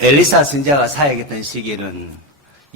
엘리사 선지자가 사역했던 시기는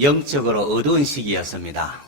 영적으로 어두운 시기였습니다.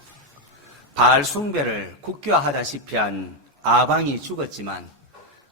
바알 숭배를 국교화하다시피 한 아방이 죽었지만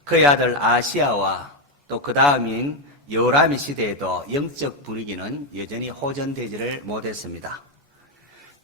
그의 아들 아시아와 또 그 다음인 여호람의 시대에도 영적 분위기는 여전히 호전되지를 못했습니다.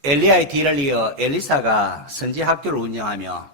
엘리야의 뒤를 이어 엘리사가 선지 학교를 운영하며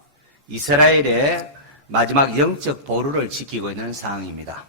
이스라엘의 마지막 영적 보루를 지키고 있는 상황입니다.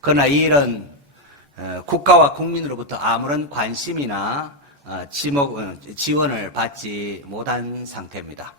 그러나 이 일은 국가와 국민으로부터 아무런 관심이나 지원을 받지 못한 상태입니다.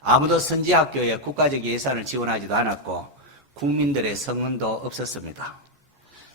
아무도 선지학교에 국가적 예산을 지원하지도 않았고 국민들의 성원도 없었습니다.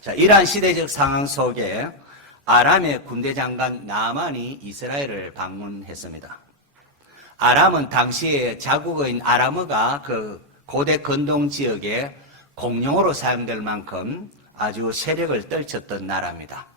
자, 이러한 시대적 상황 속에 아람의 군대 장관 나만이 이스라엘을 방문했습니다. 아람은 당시에 자국어인 아람어가 그 고대 건동 지역에 공용어로 사용될 만큼 아주 세력을 떨쳤던 나라입니다.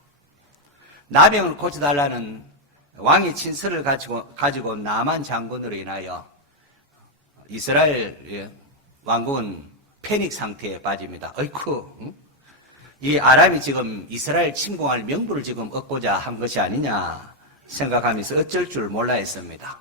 나병을 고쳐달라는 왕의 친서를 가지고 나만 장군으로 인하여 이스라엘 왕국은 패닉 상태에 빠집니다. 어이쿠, 이 아람이 지금 이스라엘 침공할 명분을 지금 얻고자 한 것이 아니냐 생각하면서 어쩔 줄 몰라 했습니다.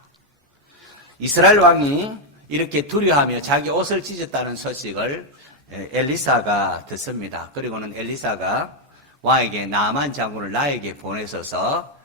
이스라엘 왕이 이렇게 두려워하며 자기 옷을 찢었다는 소식을 엘리사가 듣습니다. 그리고는 엘리사가 왕에게 나만 장군을 나에게 보내셔서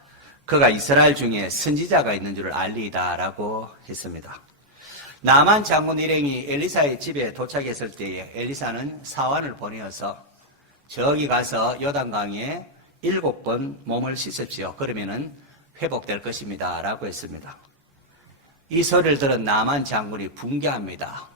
그가 이스라엘 중에 선지자가 있는 줄 알리다라고 했습니다. 나만 장군 일행이 엘리사의 집에 도착했을 때에 엘리사는 사환을 보내어서 저기 가서 요단강에 7번 몸을 씻읍시오. 그러면은 회복될 것입니다. 라고 했습니다. 이 소리를 들은 나만 장군이 붕괴합니다.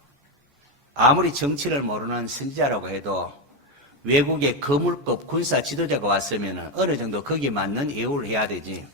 아무리 정치를 모르는 선지자라고 해도 외국의 거물급 군사 지도자가 왔으면 어느 정도 거기에 맞는 예우를 해야 되지.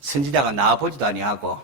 선지자가 나와보지도 아니하고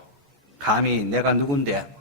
감히 내가 누군데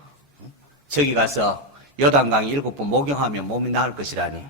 저기 가서 요단강 7번 목욕하면 몸이 나을 것이라니.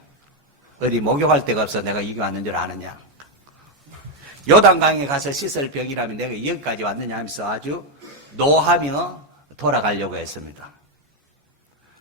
어디 목욕할 데가 없어 내가 여기 왔는 줄 아느냐. 요단강에 가서 씻을 병이라면 내가 여기까지 왔느냐 하면서 아주 노하며 돌아가려고 했습니다.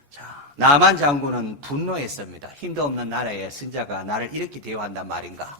자, 나만 장군은 분노했습니다. 힘도 없는 나라의 선지자가 나를 이렇게 대우한단 말인가.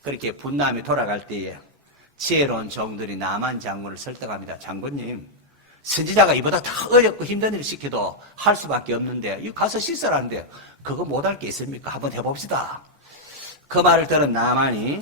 그렇게 분노하며 돌아갈 때에 지혜로운 종들이 나만 장군을 설득합니다. 장군님, 선지자가 이보다 더 어렵고 힘든 일을 시켜도 할 수밖에 없는데 이거 가서 씻으라는데 그거 못할 게 있습니까? 한번 해봅시다. 그 말을 들은 나만이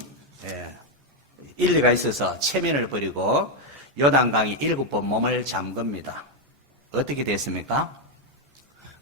일리가 있어서 체면을 버리고 요단강에 7번 몸을 잠깁니다. 어떻게 됐습니까?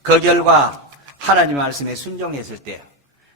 그 결과 하나님 말씀에 순종했을 때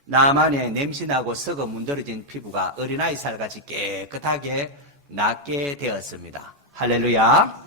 나만의 냄새나고 썩어 문드러진 피부가 어린아이 살같이 깨끗하게 낫게 되었습니다. 할렐루야.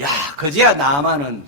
야, 그제야 나만은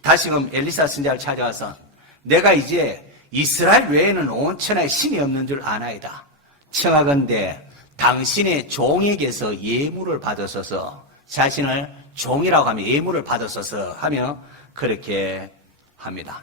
다시금 엘리사 선지자를 찾아와서 내가 이제 이스라엘 외에는 온 천하에 신이 없는 줄 아나이다. 청하건대 당신의 종에게서 예물을 받으소서. 자신을 종이라고 하면 예물을 받으소서 하며 그렇게 합니다.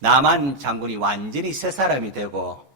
나만 장군이 완전히 새 사람이 되고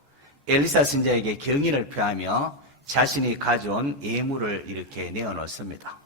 엘리사 선지자에게 경의를 표하며 자신이 가져온 예물을 이렇게 내어놓습니다.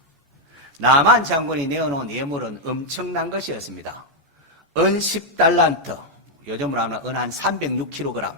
나만 장군이 내어놓은 예물은 엄청난 것이었습니다. 은 10달란트, 요즘으로 하면 은 한 306kg,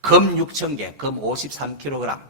금 6,000개, 금 53kg,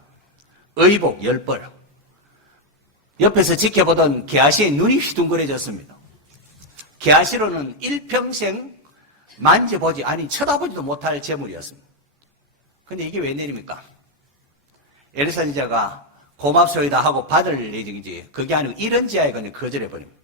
의복 10벌. 옆에서 지켜보던 게하시의 눈이 휘둥그레졌습니다. 게하시로는 일평생 만져보지, 아니 쳐다보지도 못할 재물이었습니다. 근데 이게 웬일입니까? 엘리사 선지자가 고맙소이다 하고 받을 예정이지 그게 아니고 이런 지하에 그냥 거절해버립니다.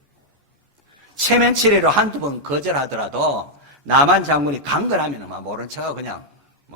체면치레로 한두 번 거절하더라도 나만 장군이 강건하면 모른 척하고 그냥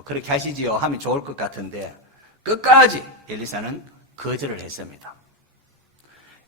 그렇게 하시지요 하면 좋을 것 같은데 끝까지 엘리사는 거절을 했습니다.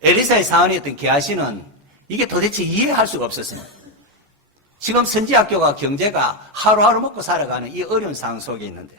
엘리사의 사원이었던 게하시는 이게 도대체 이해할 수가 없었습니다. 지금 선지학교가 경제가 하루하루 먹고 살아가는 이 어려운 상황 속에 있는데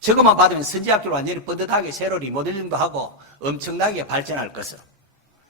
저것만 받으면 선지학교를 완전히 뻗듯하게 새로 리모델링도 하고 엄청나게 발전할 것을.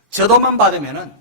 저 돈만 받으면은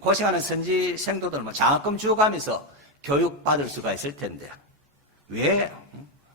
고생하는 선지 생도들 장학금 주어가면서 교육받을 수가 있을 텐데 왜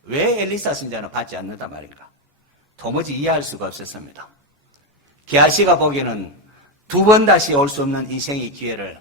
엘리사 선지자는 받지 않는다 말인가? 도무지 이해할 수가 없었습니다. 게하시가 보기에는 2번 다시 올 수 없는 인생의 기회를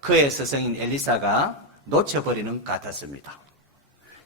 그의 스승인 엘리사가 놓쳐버리는 것 같았습니다.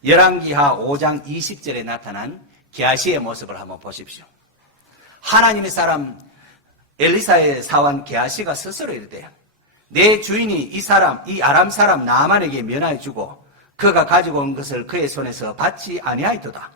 열왕기하 5장 20절에 나타난 게하시의 모습을 한번 보십시오. 하나님의 사람 엘리사의 사원 게하시가 스스로 이르되 내 주인이 이 아람 사람 나아만에게 면하여 주고 그가 가지고 온 것을 그의 손에서 받지 아니하였도다.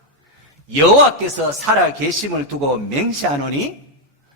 여호와께서 살아 계심을 두고 맹세하노니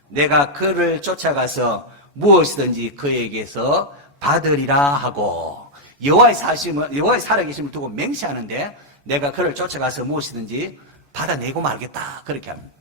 내가 그를 쫓아가서 무엇이든지 그에게서 받으리라 하고, 여호와의 살아 계심을 두고 맹세하는데 내가 그를 쫓아가서 무엇이든지 받아내고 말겠다, 그렇게 합니다.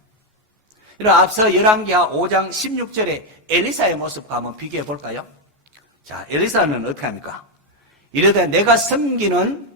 앞서 열왕기하 5장 16절에 엘리사의 모습과 한번 비교해 볼까요? 자, 엘리사는 어떻게 합니까? 이르되 내가 섬기는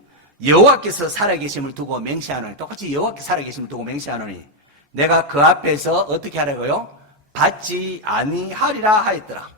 여호와께서 살아계심을 두고 맹세하노니, 똑같이 여호와께서 살아계심을 두고 맹세하노니 내가 그 앞에서 어떻게 하라고요? 받지 아니하리라 하였더라.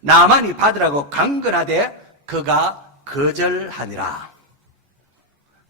나만이 받으라고 강건하되 그가 거절하니라.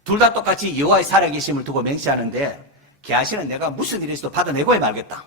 둘 다 똑같이 여호와의 살아계심을 두고 맹세하는데 게하시는 내가 무슨 일이 있어도 받아내고 해 말겠다.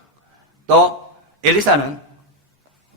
또 엘리사는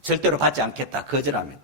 절대로 받지 않겠다, 거절합니다.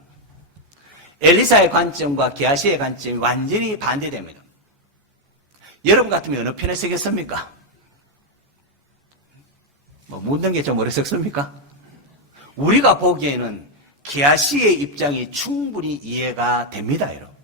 엘리사의 관점과 게하시의 관점이 완전히 반대됩니다. 여러분 같으면 어느 편에 서겠습니까? 묻는 게 좀 어렵습니까? 우리가 보기에는 게하시의 입장이 충분히 이해가 됩니다, 여러분.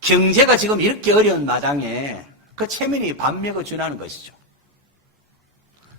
경제가 지금 이렇게 어려운 마당에 그 체면이 반맥을 준하는 것이죠.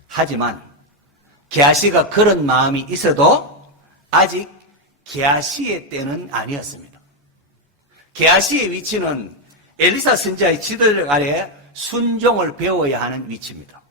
하지만 게하시가 그런 마음이 있어도 아직 게하시의 때는 아니었습니다. 게하시의 위치는 엘리사 선지자의 지도력 아래 순종을 배워야 하는 위치입니다.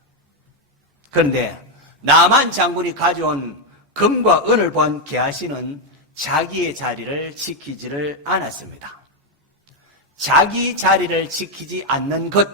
그런데 나만 장군이 가져온 금과 은을 본 게하시는 자기의 자리를 지키지를 않았습니다. 자기 자리를 지키지 않는 것,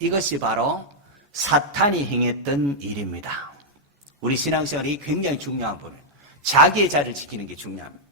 이것이 바로 사탄이 행했던 일입니다. 우리 신앙생활이 굉장히 중요한 부분이에요. 자기의 자리를 지키는 게 중요합니다.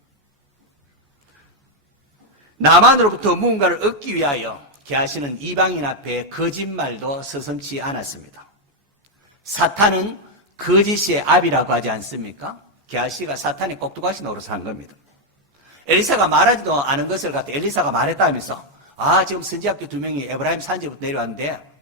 나만으로부터 무언가를 얻기 위하여 게하시는 이방인 앞에 거짓말도 서슴지 않았습니다. 사탄은 거짓의 압이라고 하지 않습니까? 게하시가 사탄의 꼭두가시 노릇을 한 겁니다. 엘리사가 말하지도 않은 것을 갖다 엘리사가 말했다면서, 지금 선지학교 2명이 에브라임 산지부터 내려왔는데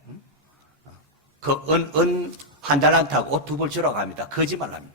그 은 한 달란트하고 옷 2벌 주라고 합니다. 거짓말을 합니다.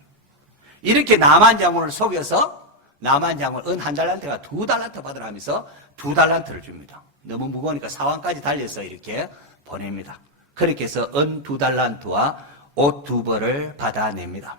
이렇게 나만 장군을 속여서 나만 장군 은 한 달란트가 2달란트 받으라 하면서 2달란트를 줍니다. 너무 무거우니까 사왕까지 달려서 이렇게 보냅니다. 그렇게 해서 은 2달란트와 옷 2벌을 받아냅니다.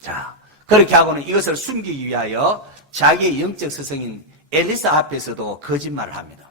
자, 그렇게 하고는 이것을 숨기기 위하여 자기의 영적 스승인 엘리사 앞에서도 거짓말을 합니다.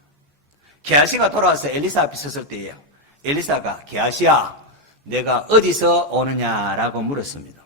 게하시가 돌아와서 엘리사 앞에 섰을 때에 엘리사가 게하시야, 내가 어디서 오느냐라고 물었습니다.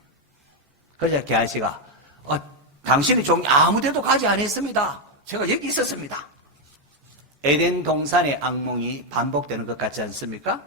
그러자 게하시가 당신의 종이 아무 데도 가지 않았습니다. 제가 여기 있었습니다. 에덴 동산의 악몽이 반복되는 것 같지 않습니까?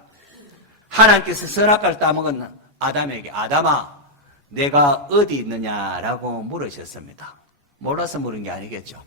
하나님께서 선악과를 따먹은 아담에게 아담아, 내가 어디 있느냐라고 물으셨습니다. 몰라서 물은 게 아니겠죠.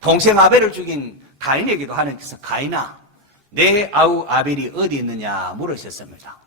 동생 아벨을 죽인 가인에게도 하나님께서 가인아, 내 아우 아벨이 어디 있느냐 물으셨습니다.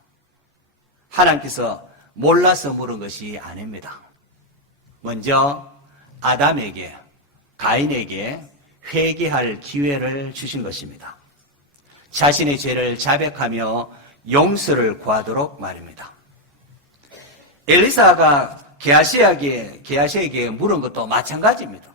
하나님께서 몰라서 물은 것이 아닙니다. 먼저 아담에게, 가인에게 회개할 기회를 주신 것입니다. 자신의 죄를 자백하며 용서를 구하도록 말입니다. 엘리사가 게하시에게 물은 것도 마찬가지입니다.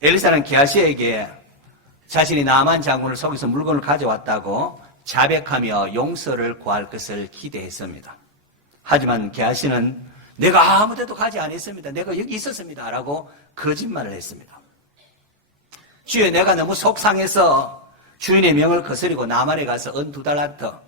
엘리사는 게하시에게 자신이 나만 장군을 속여서 물건을 가져왔다고 자백하며 용서를 구할 것을 기대했습니다. 하지만 게하시는 내가 아무 데도 가지 않았습니다. 내가 여기 있었습니다. 라고 거짓말을 했습니다. 주여, 내가 너무 속상해서 주인의 명을 거스리고 나만에 가서 은 2달란트,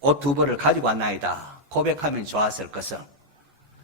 옷 2벌을 가지고 왔나이다 고백하면 좋았을 것을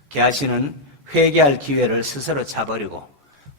게하시는 회개할 기회를 스스로 차버리고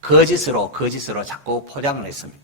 거짓으로 자꾸 포장을 했습니다.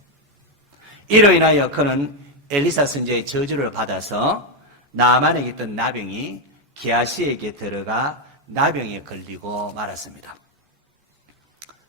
이로 인하여 그는 엘리사 선지자의 저주를 받아서 나만에게 있던 나병이 게하시에게 들어가 나병에 걸리고 말았습니다.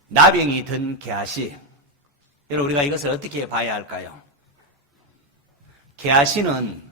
나병이 든 게하시, 여러분, 우리가 이것을 어떻게 봐야 할까요? 게하시는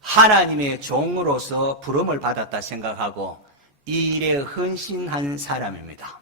하나님의 종으로서 부름을 받았다 생각하고 이 일에 헌신한 사람입니다.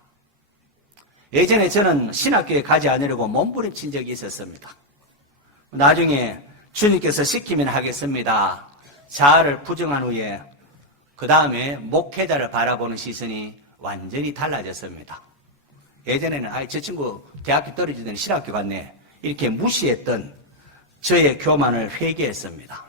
예전에 저는 신학교에 가지 않으려고 몸부림친 적이 있었습니다. 나중에 주님께서 시키면 하겠습니다. 자아를 부정한 후에 그 다음에 목회자를 바라보는 시선이 완전히 달라졌습니다. 예전에는 저 친구 대학교 떨어지더니 신학교 갔네 이렇게 무시했던 저의 교만을 회개했습니다.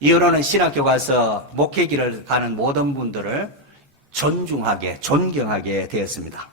이후로는 신학교 가서 목회길을 가는 모든 분들을 존중하게 존경하게 되었습니다.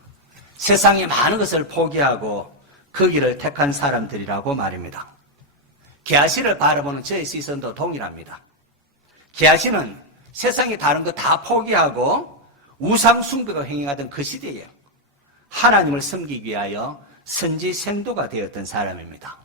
세상의 많은 것을 포기하고 그 길을 택한 사람들이라고 말입니다. 게하시를 바라보는 저의 시선도 동일합니다. 게하시는 세상의 다른 거 다 포기하고 우상 숭배가 행해하던 그 시대에 하나님을 섬기기 위하여 선지생도가 되었던 사람입니다.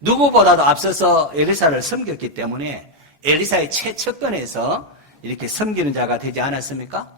누구보다도 앞서서 엘리사를 섬겼기 때문에 엘리사의 최측근에서 이렇게 섬기는 자가 되지 않았습니까?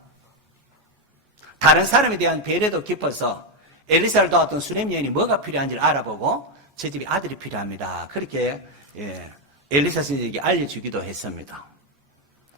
다른 사람에 대한 배려도 깊어서 엘리사를 도왔던 수렘 여인이 뭐가 필요한지를 알아보고 제 집에 아들이 필요합니다. 그렇게 엘리사 선지에게 알려주기도 했습니다.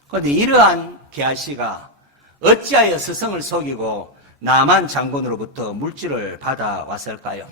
그런데 이러한 게하시가 어찌하여 스승을 속이고 나만 장군으로부터 물질을 받아왔을까요?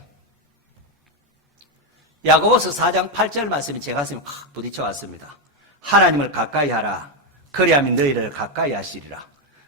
야고보서 4장 8절 말씀이 제 가슴에 확 부딪혀 왔습니다. 하나님을 가까이 하라. 그리하면 너희를 가까이 하시리라.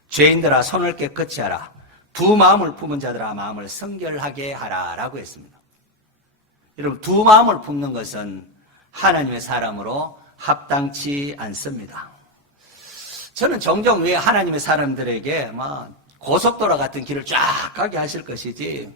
죄인들아 손을 깨끗이 하라. 두 마음을 품은 자들아 마음을 성결하게 하라 라고 했습니다. 여러분 두 마음을 품는 것은 하나님의 사람으로 합당치 않습니다. 저는 종종 왜 하나님의 사람들에게 고속도로 같은 길을 쫙 가게 하실 것이지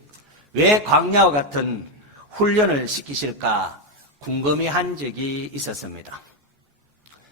왜 광야와 같은 훈련을 시키실까 궁금해한 적이 있었습니다.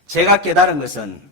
제가 깨달은 것은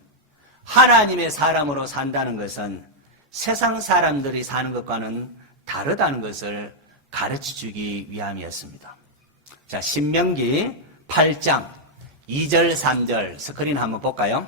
하나님의 사람으로 산다는 것은 세상 사람들이 사는 것과는 다르다는 것을 가르쳐주기 위함이었습니다. 자, 신명기 8장 2절 3절 스크린 한번 볼까요?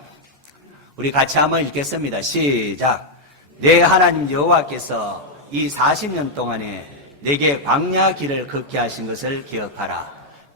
우리 같이 한번 읽겠습니다. 시작. 내 하나님 여호와께서 이 40년 동안에 내게 광야 길을 걷게 하신 것을 기억하라.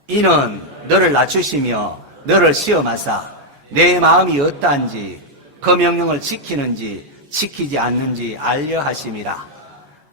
이는 너를 낮추시며 너를 시험하사 내 마음이 어떠한지 그 명령을 지키는지 지키지 않는지 알려 하심이라.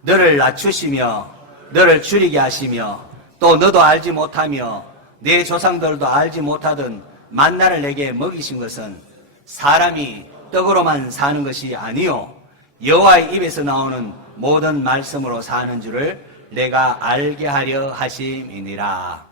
너를 낮추시며 너를 줄이게 하시며 또 너도 알지 못하며 내 조상들도 알지 못하던 만나를 내게 먹이신 것은 사람이 떡으로만 사는 것이 아니요 여호와의 입에서 나오는 모든 말씀으로 사는 줄을 내가 알게 하려 하심이니라.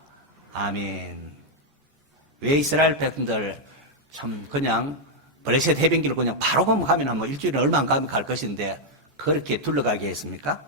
아멘. 왜 이스라엘 백성들 참 그냥 블레셋 해변길을 그냥 바로 가면 뭐 일주일에 얼마 안 가면 갈 것인데 그렇게 둘러가게 했습니까?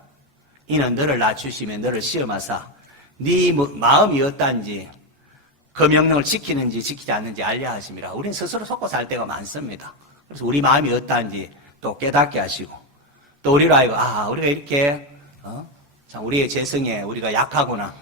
이는 너를 낮추시며 너를 시험하사 네 마음이 어떠한지 그 명령을 지키는지 지키지 않는지 알려 하심이라. 우리는 스스로 속고 살 때가 많습니다. 그래서 우리 마음이 어떠한지 또 깨닫게 하시고 또 우리로 하여금 우리가 이렇게 참 우리의 재성에 우리가 약하구나.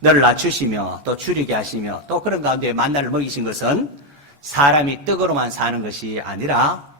너를 낮추시며 또 줄이게 하시며 또 그런 가운데 만나를 먹이신 것은 사람이 떡으로만 사는 것이 아니라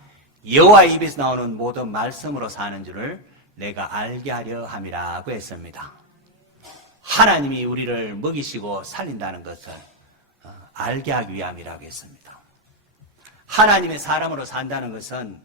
여호와의 입에서 나오는 모든 말씀으로 사는 줄을 내가 알게 하려 함이라고 했습니다. 하나님이 우리를 먹이시고 살린다는 것을 알게 하기 위함이라고 했습니다. 하나님의 사람으로 산다는 것은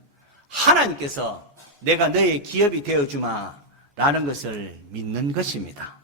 하나님께서 내가 너의 기업이 되어주마 라는 것을 믿는 것입니다.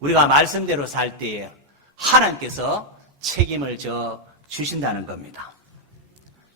우리가 말씀대로 살 때에 하나님께서 책임을 져 주신다는 겁니다.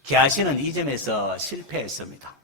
게하시는 이 점에서 실패했습니다.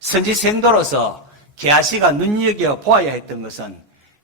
선지생도로서 게하시가 눈여겨보아야 했던 것은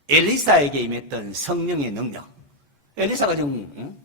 엘리사에게 임했던 성령의 능력. 엘리사가 지금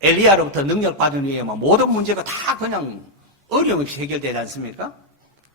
엘리야로부터 능력 받은 후에 모든 문제가 다 그냥 어려움 없이 해결되지 않습니까?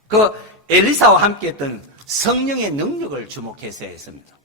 그 엘리사와 함께했던 성령의 능력을 주목해서 했습니다.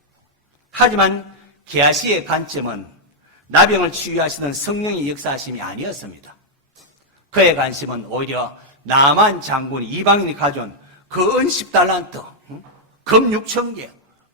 하지만 게하시의 관점은 나병을 치유하시는 성령의 역사하심이 아니었습니다. 그의 관심은 오히려 나만 장군이 이방인이 가져온 그 은 10달란트, 금 6,000개,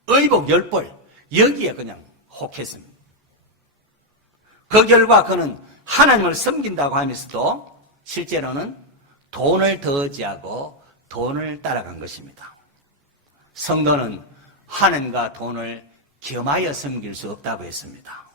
의복 10벌 여기에 그냥 혹했습니다. 그 결과 그는 하나님을 섬긴다고 하면서도 실제로는 돈을 더 의지하고 돈을 따라간 것입니다. 성도는 하나님과 돈을 겸하여 섬길 수 없다고 했습니다.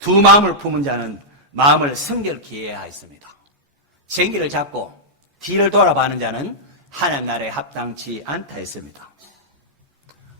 두 마음을 품은 자는 마음을 성결케 해야 했습니다. 쟁기를 잡고 뒤를 돌아봐는 자는 하나님 나라에 합당치 않다 했습니다.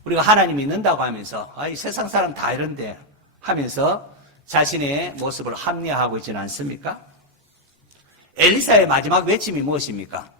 우리가 하나님 믿는다고 하면서 이 세상 사람 다 이런데 하면서 자신의 모습을 합리화하고 있지는 않습니까? 엘리사의 마지막 외침이 무엇입니까?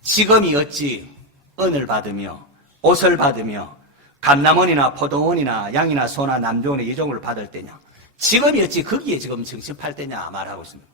지금이 어찌 은을 받으며 옷을 받으며 감남원이나 포도원이나 양이나 소나 남종의 이종을 받을 때냐? 지금이 어찌 거기에 지금 정신 팔 때냐 말하고 있습니다.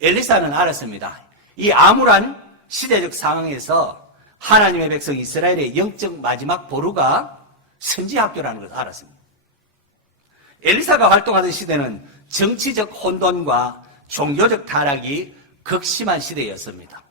엘리사는 알았습니다. 이 암울한 시대적 상황에서 하나님의 백성 이스라엘의 영적 마지막 보루가 선지학교라는 것을 알았습니다. 엘리사가 활동하던 시대는 정치적 혼돈과 종교적 타락이 극심한 시대였습니다.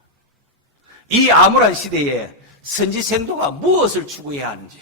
이 암울한 시대에 선지 생도가 무엇을 추구해야 하는지,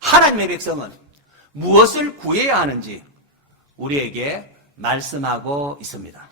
하나님의 백성은 무엇을 구해야 하는지 우리에게 말씀하고 있습니다.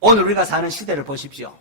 오늘 우리가 사는 시대를 보십시오.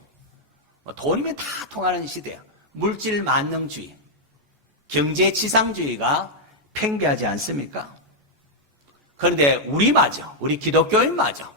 돈이면 다 통하는 시대야. 물질 만능주의, 경제지상주의가 팽배하지 않습니까? 그런데 우리마저, 우리 기독교인마저,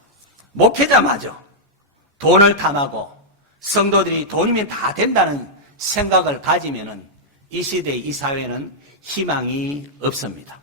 목회자마저 돈을 탐하고 성도들이 돈이면 다 된다는 생각을 가지면은 이 시대, 이 사회는 희망이 없습니다.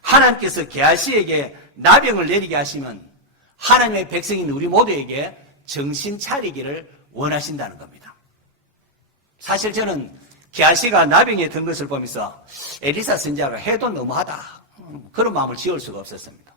하나님께서 게하시에게 나병을 내리게 하시면 하나님의 백성인 우리 모두에게 정신 차리기를 원하신다는 겁니다. 사실 저는 게하시가 나병에 든 것을 보면서 엘리사 선지자가 해도 너무하다, 그런 마음을 지울 수가 없었습니다.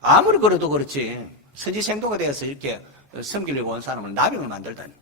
아무리 그래도 그렇지 선지 생도가 되어서 이렇게 섬기려고 온 사람을 나병을 만들다니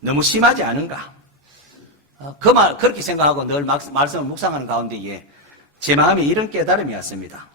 너무 심하지 않은가? 그렇게 생각하고 늘 말씀을 묵상하는 가운데에 제 마음에 이런 깨달음이 왔습니다.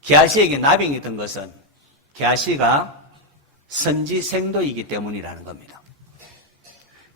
게하시에게 나병이 든 것은 게하시가 선지 생도이기 때문이라는 겁니다.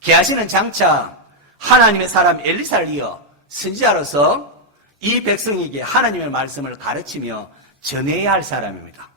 게하시는 장차 하나님의 사람 엘리사를 이어 선지자로서 이 백성에게 하나님의 말씀을 가르치며 전해야 할 사람입니다.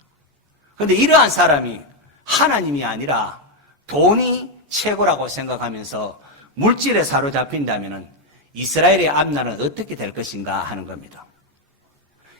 그런데 이러한 사람이 하나님이 아니라 돈이 최고라고 생각하면서 물질에 사로잡힌다면 이스라엘의 앞날은 어떻게 될 것인가 하는 겁니다.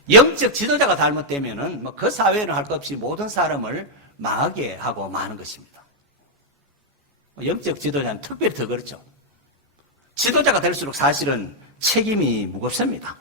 영적 지도자가 잘못되면 그 사회는 할 것 없이 모든 사람을 망하게 하고 마는 것입니다. 영적 지도자는 특별히 더 그렇죠. 지도자가 될수록 사실은 책임이 무겁습니다.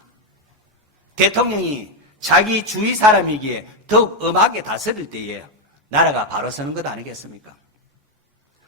대통령이 자기 주위 사람이기에 더욱 엄하게 다스릴 때에 나라가 바로 서는 것 아니겠습니까?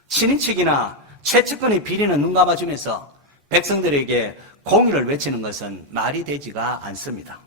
친인척이나 최측근의 비리는 눈 감아주면서 백성들에게 공의를 외치는 것은 말이 되지가 않습니다.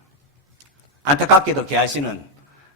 안타깝게도 게하시는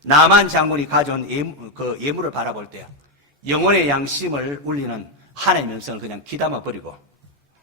나만 장군이 가져온 예물을 바라볼 때 영혼의 양심을 울리는 하나님의 음성을 그냥 귀담아 버리고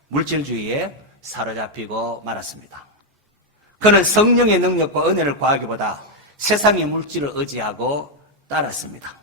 물질주의에 사로잡히고 말았습니다. 그는 성령의 능력과 은혜를 구하기보다 세상의 물질을 의지하고 따랐습니다.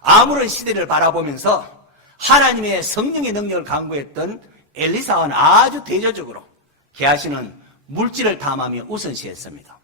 아무런 시대를 바라보면서 하나님의 성령의 능력을 강구했던 엘리사와는 아주 대조적으로 게하시는 물질을 탐하며 우선시했습니다.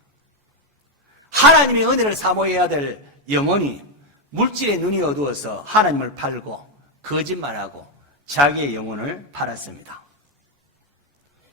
하나님의 은혜를 사모해야 될 영혼이 물질의 눈이 어두워서 하나님을 팔고 거짓말하고 자기의 영혼을 팔았습니다.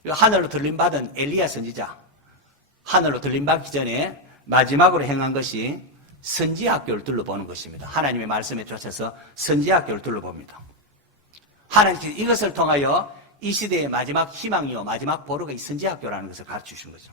하늘로 들림받은 엘리야 선지자, 하늘로 들림받기 전에 마지막으로 행한 것이 선지학교를 둘러보는 것입니다. 하나님의 말씀에 쫓아서 선지학교를 둘러봅니다. 하나님께서 이것을 통하여 이 시대의 마지막 희망이요 마지막 보루가 이 선지학교라는 것을 가르치신 거죠.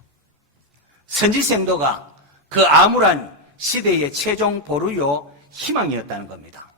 선지생도가 그 암울한 시대의 최종 보루요 희망이었다는 겁니다.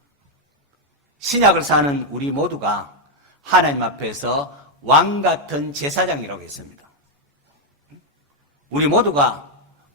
신약을 사는 우리 모두가 하나님 앞에서 왕 같은 제사장이라고 했습니다. 우리 모두가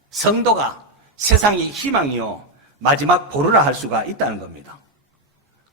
성도가 세상의 희망이요 마지막 보루라 할 수가 있다는 겁니다.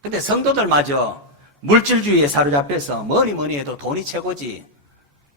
근데 성도들마저 물질주의에 사로잡혀서 뭐니 해도 돈이 최고지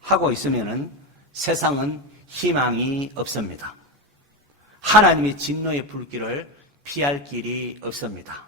하고 있으면은 세상은 희망이 없습니다. 하나님의 진노의 불길을 피할 길이 없습니다.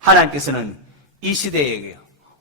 하나님께서는 이 시대에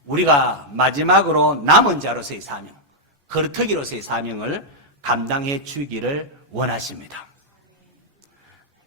우리가 마지막으로 남은 자로서의 사명, 거르터기로서의 사명을 감당해 주기를 원하십니다.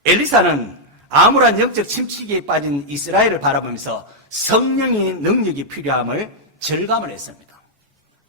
엘리사는 암울한 영적 침체기에 빠진 이스라엘을 바라보면서 성령의 능력이 필요함을 절감을 했습니다.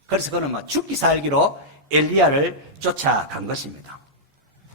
그래서 그는 죽기 살기로 엘리야를 쫓아간 것입니다.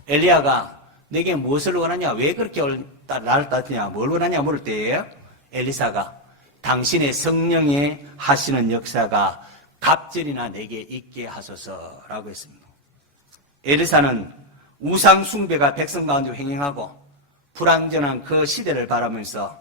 엘리야가 내게 무엇을 원하냐, 왜 그렇게 나를 따르냐, 뭘 원하냐 물을 때에 엘리사가 당신의 성령에 하시는 역사가 갑절이나 내게 있게 하소서라고 했습니다. 엘리사는 우상 숭배가 백성 가운데 횡행하고 불완전한 그 시대를 바라면서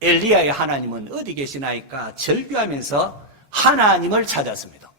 엘리야의 하나님은 어디 계시나이까 절규하면서 하나님을 찾았습니다.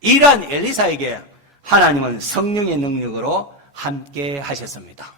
이러한 엘리사에게 하나님은 성령의 능력으로 함께 하셨습니다.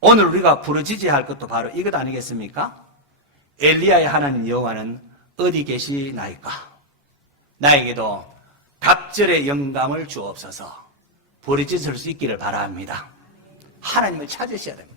오늘 우리가 부르짖어야 할 것도 바로 이것 아니겠습니까? 엘리야의 하나님 여호와는 어디 계시나이까? 나에게도 갑절의 영감을 주옵소서. 부르짖을 수 있기를 바랍니다. 하나님을 찾으셔야 됩니다.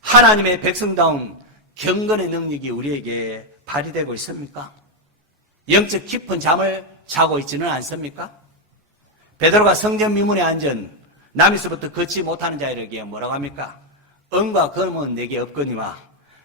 하나님의 백성다운 경건의 능력이 우리에게 발휘되고 있습니까? 영적 깊은 잠을 자고 있지는 않습니까? 베드로가 성전 미문에 앉은 남에서부터 걷지 못하는 자에게 뭐라고 합니까? 은과 금은 내게 없거니와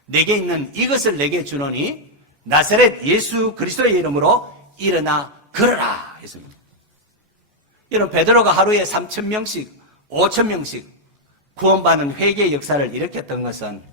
내게 있는 이것을 내게 주노니 나사렛 예수 그리스도의 이름으로 일어나 걸어라 했습니다. 여러분, 베드로가 하루에 3,000명씩 5,000명씩 구원받는 회개의 역사를 일으켰던 것은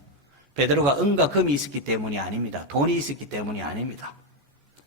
베드로가 은과 금이 있었기 때문이 아닙니다. 돈이 있었기 때문이 아닙니다.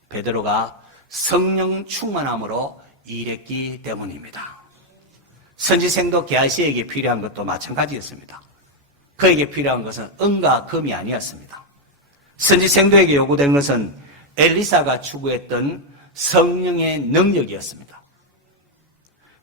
베드로가 성령 충만함으로 일했기 때문입니다. 선지생도 게하시에게 필요한 것도 마찬가지였습니다. 그에게 필요한 것은 은과 금이 아니었습니다. 선지생도에게 요구된 것은 엘리사가 추구했던 성령의 능력이었습니다.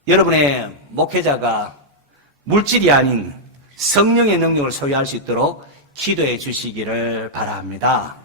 여러분의 목회자가 물질이 아닌 성령의 능력을 소유할 수 있도록 기도해 주시기를 바랍니다.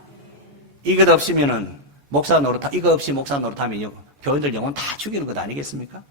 이것 없이면은 목사 노릇, 이거 없이 목사 노릇하면 교인들 영혼 다 죽이는 것 아니겠습니까?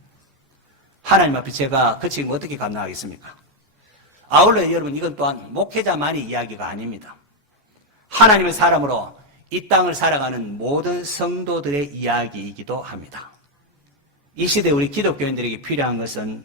하나님 앞에 제가 그 책임 어떻게 감당하겠습니까? 아울러 여러분, 이건 또한 목회자만의 이야기가 아닙니다. 하나님의 사람으로 이 땅을 살아가는 모든 성도들의 이야기이기도 합니다. 이 시대 우리 기독교인들에게 필요한 것은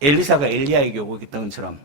엘리사가 엘리야에게 요구했던 것처럼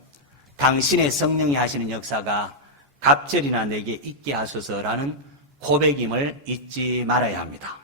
당신의 성령이 하시는 역사가 갑절이나 내게 있게 하소서라는 고백임을 잊지 말아야 합니다.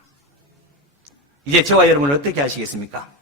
이제 저와 여러분은 어떻게 하시겠습니까?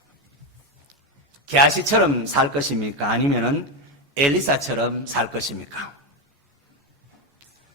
게하시처럼 살 것입니까? 아니면은 엘리사처럼 살 것입니까?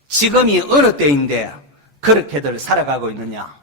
지금이 어느 때인데 그렇게들 살아가고 있느냐?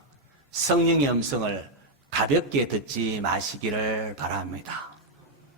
성령의 음성을 가볍게 듣지 마시기를 바랍니다.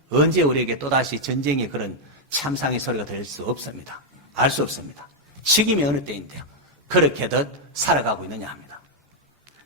언제 우리에게 또다시 전쟁의 그런 참상의 소리가 될 수 없습니다. 알 수 없습니다. 지금이 어느 때인데요. 그렇게들 살아가고 있느냐 합니다.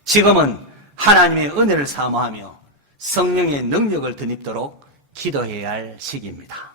지금은 하나님의 은혜를 사모하며 성령의 능력을 덧입도록 기도해야 할 시기입니다.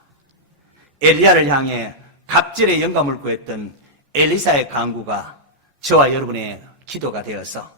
엘리야를 향해 갑절의 영감을 구했던 엘리사의 간구가 저와 여러분의 기도가 되어서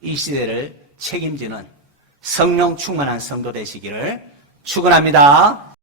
이 시대를 책임지는 성령 충만한 성도 되시기를 축원합니다.